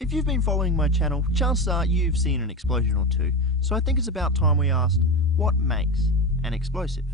If you've been following my channel, chances are you've seen an explosion or two, so I think it's about time we asked, what makes an explosive?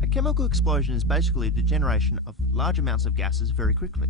A chemical explosion is basically the generation of large amounts of gases very quickly.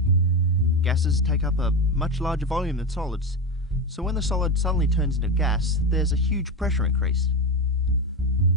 Gases take up a much larger volume than solids, so when the solid suddenly turns into gas, there's a huge pressure increase.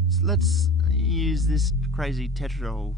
So let's use this crazy tetraol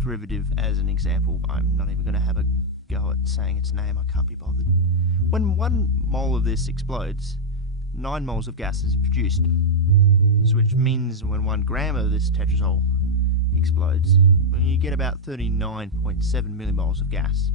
derivative as an example. I'm not even going to have a go at saying its name, I can't be bothered. When 1 mole of this explodes, 9 moles of gas is produced, which means when 1 gram of this tetrazole explodes, you get about 39.7 millimoles of gas.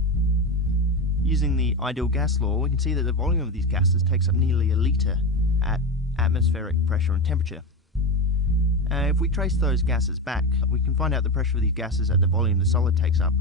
Using the ideal gas law, we can see that the volume of these gases takes up nearly a litre at atmospheric pressure and temperature. If we trace those gases back, we can find out the pressure of these gases at the volume the solid takes up,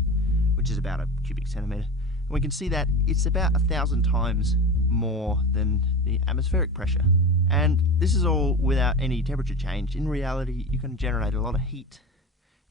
which is about a cubic centimetre. And we can see that it's about 1,000 times more than the atmospheric pressure. And this is all without any temperature change. In reality, you can generate a lot of heat,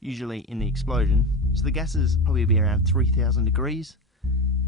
usually in the explosion. So the gases probably be around 3,000 degrees.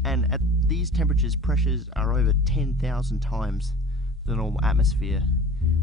And at these temperatures, pressures are over 10,000 times the normal atmosphere,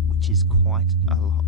which is quite a lot.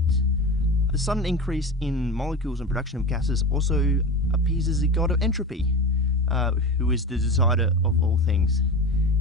The sudden increase in molecules and production of gases also appeases the god of entropy, who is the decider of all things.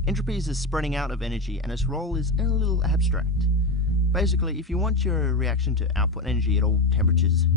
Entropy is the spreading out of energy, and its role is a little abstract. Basically, if you want your reaction to output energy at all temperatures,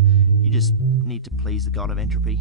you just need to please the god of entropy.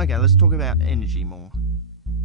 Okay, let's talk about energy more.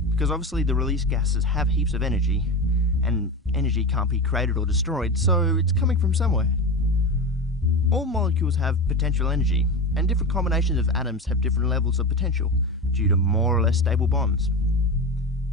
Because obviously the released gases have heaps of energy, and energy can't be created or destroyed, so it's coming from somewhere. All molecules have potential energy, and different combinations of atoms have different levels of potential due to more or less stable bonds.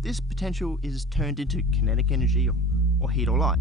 This potential is turned into kinetic energy or heat or light.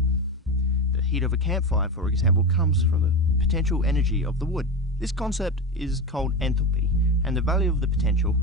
The heat of a campfire, for example, comes from the potential energy of the wood. This concept is called enthalpy, and the value of the potential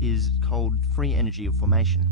is called free energy of formation.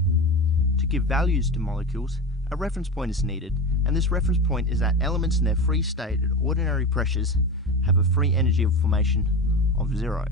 To give values to molecules, a reference point is needed, and this reference point is that elements in their free state at ordinary pressures have a free energy of formation of 0.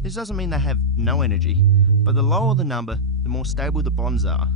This doesn't mean they have no energy, but the lower the number, the more stable the bonds are,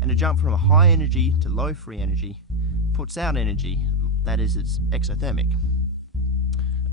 and a jump from a high energy to low free energy puts out energy, that is, it's exothermic.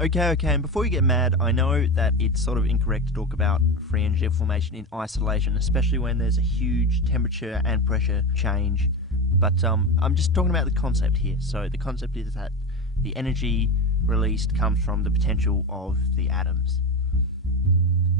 Okay, and before you get mad, I know that it's sort of incorrect to talk about free energy of formation in isolation, especially when there's a huge temperature and pressure change, but I'm just talking about the concept here. So the concept is that the energy released comes from the potential of the atoms.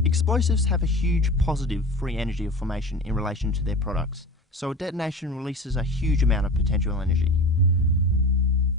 Explosives have a huge positive free energy of formation in relation to their products, so a detonation releases a huge amount of potential energy.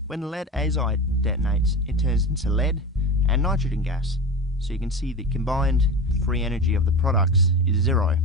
When lead azide detonates, it turns into lead and nitrogen gas, so you can see the combined free energy of the products is 0,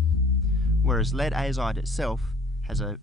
whereas lead azide itself has a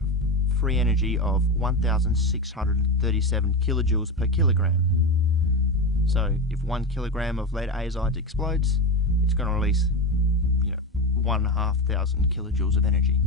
free energy of 1,637 kilojoules per kilogram. So if 1 kilogram of lead azide explodes, it's going to release 1,500 kilojoules of energy.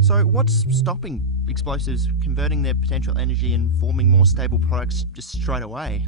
So what's stopping explosives converting their potential energy and forming more stable products just straight away?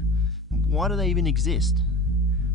Why do they even exist?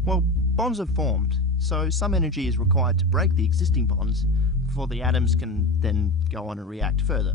Well, bonds are formed, so some energy is required to break the existing bonds before the atoms can then go on and react further.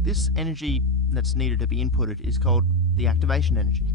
This energy that's needed to be inputted is called the activation energy.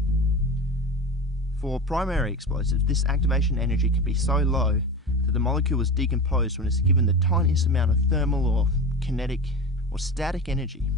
For primary explosives, this activation energy can be so low that the molecule is decomposed when it's given the tiniest amount of thermal or kinetic or static energy.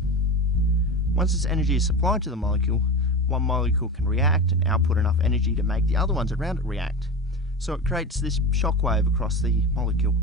Once this energy is supplied to the molecule, one molecule can react and output enough energy to make the other ones around it react, so it creates this shockwave across the molecule.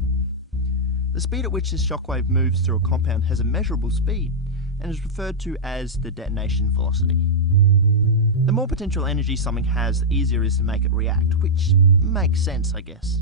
The speed at which this shockwave moves through a compound has a measurable speed and is referred to as the detonation velocity. The more potential energy something has, the easier it is to make it react, which makes sense, I guess.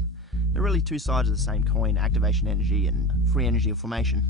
They're really two sides of the same coin, activation energy and free energy of formation,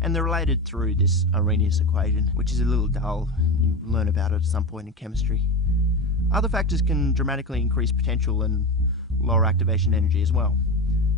and they're related through this Arrhenius equation, which is a little dull. You learn about it at some point in chemistry. Other factors can dramatically increase potential and lower activation energy as well.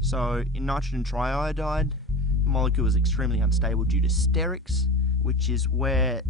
So in nitrogen triiodide, the molecule is extremely unstable due to sterics, which is where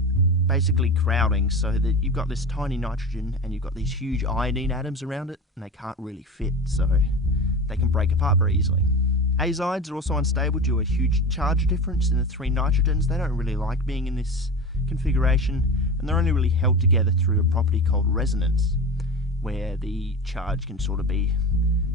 basically crowding, so that you've got this tiny nitrogen and you've got these huge iodine atoms around it, and they can't really fit, so they can break apart very easily. Azides are also unstable due to a huge charge difference in the three nitrogens. They don't really like being in this configuration, and they're only really held together through a property called resonance, where the charge can sort of be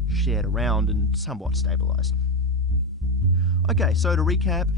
shared around and somewhat stabilized. Okay, so to recap,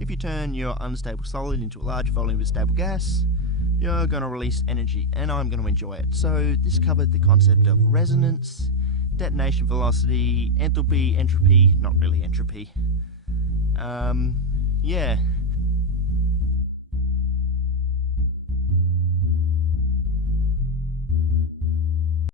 if you turn your unstable solid into a large volume of stable gas, you're going to release energy, and I'm going to enjoy it. So this covered the concept of resonance, detonation velocity, enthalpy, entropy, not really entropy. Yeah,